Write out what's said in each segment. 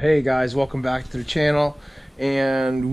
Hey guys, welcome back to the channel. And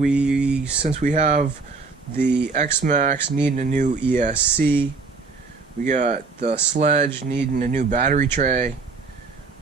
since we have the X-Max needing a new ESC, we got the Sledge needing a new battery tray,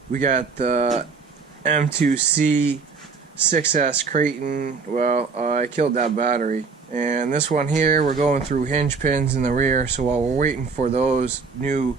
we got the M2C 6S Creighton, well, I killed that battery, and this one here we're going through hinge pins in the rear. So while we're waiting for those new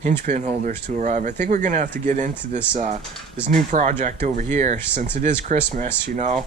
hinge pin holders to arrive, I think we're gonna have to get into this this new project over here, since it is Christmas. You know,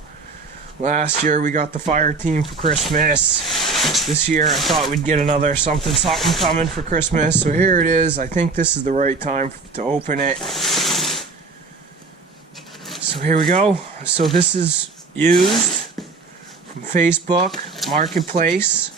last year we got the fire team for Christmas. This year I thought we'd get another something coming for Christmas. So here it is. I think this is the right time to open it. So here we go. So this is used from Facebook Marketplace.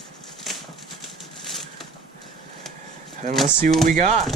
And let's see what we got.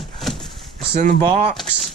It's in the box.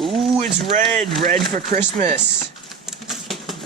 Ooh, it's red. Red for Christmas.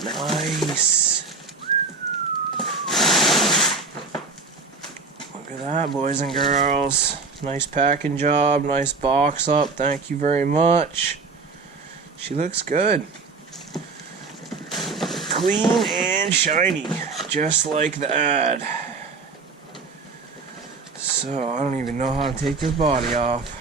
Nice. Look at that, boys and girls. Nice packing job. Nice box up. Thank you very much. She looks good. Clean and shiny. Just like the ad. So, I don't even know how to take this body off.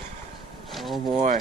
Oh boy.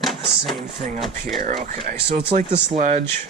The same thing up here. Okay, so it's like the Sledge,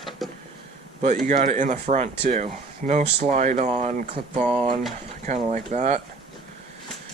but you got it in the front too. No slide on, clip on, kind of like that.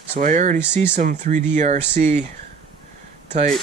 So I already see some 3D RC type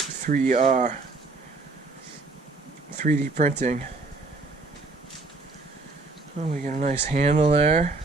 3D printing. Oh, we got a nice handle there.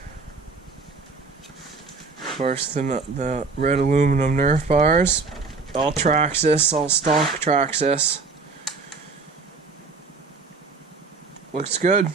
Of course, the red aluminum Nerf bars. All Traxxas, all stock Traxxas. Looks good.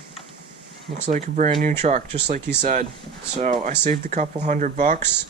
Looks like a brand new truck, just like you said. So I saved a couple $100,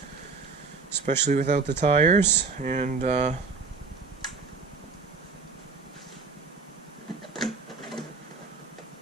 especially without the tires. And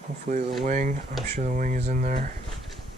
hopefully the wing, I'm sure the wing is in there.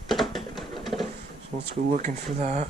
So let's go looking for that.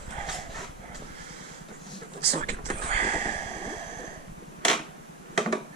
Let's look at the...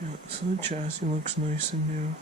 Yeah, so the chassis looks nice and new.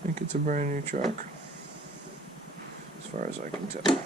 I think it's a brand new truck, as far as I can tell.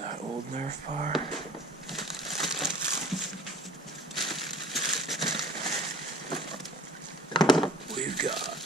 That old Nerf bar. We've got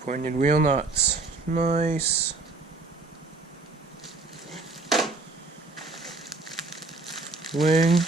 pointed wheel nuts. Nice. Wing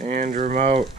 and remote.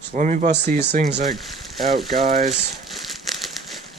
So let me bust these things out, guys.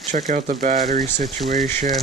Check out the battery situation.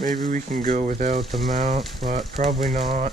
Maybe we can go without the mount, but probably not.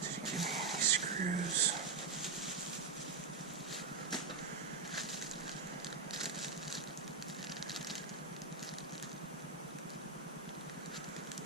Did he give me any screws?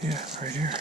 Yeah, right here.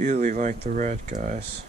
really like the red, guys.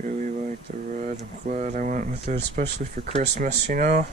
Really like the red. I'm glad I went with it, especially for Christmas, you know?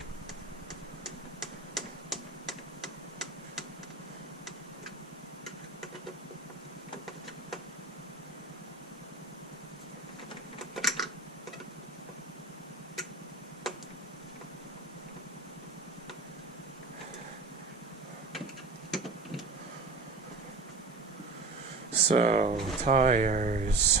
So, tires.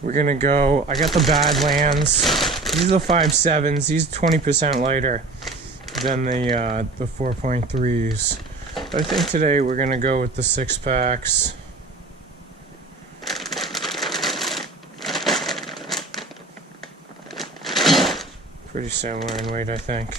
We're gonna go, I got the Badlands. These are the 5.7s. These are 20% lighter than the 4.3s. But I think today we're gonna go with the 6-packs. Pretty similar in weight, I think.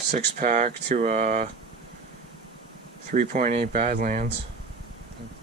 Six-pack to 3.8 Badlands,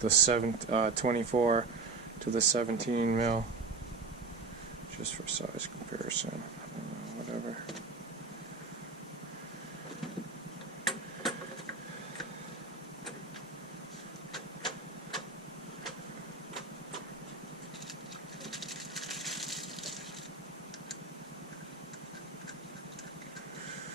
the 24 to the 17 mil, just for size comparison. Whatever.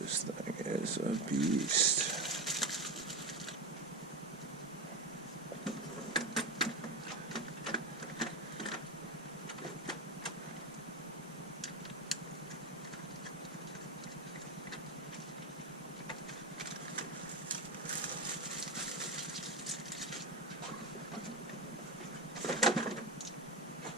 This thing is a beast.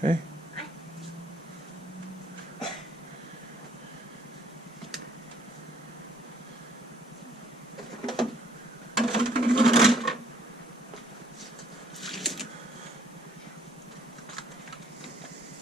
Hey.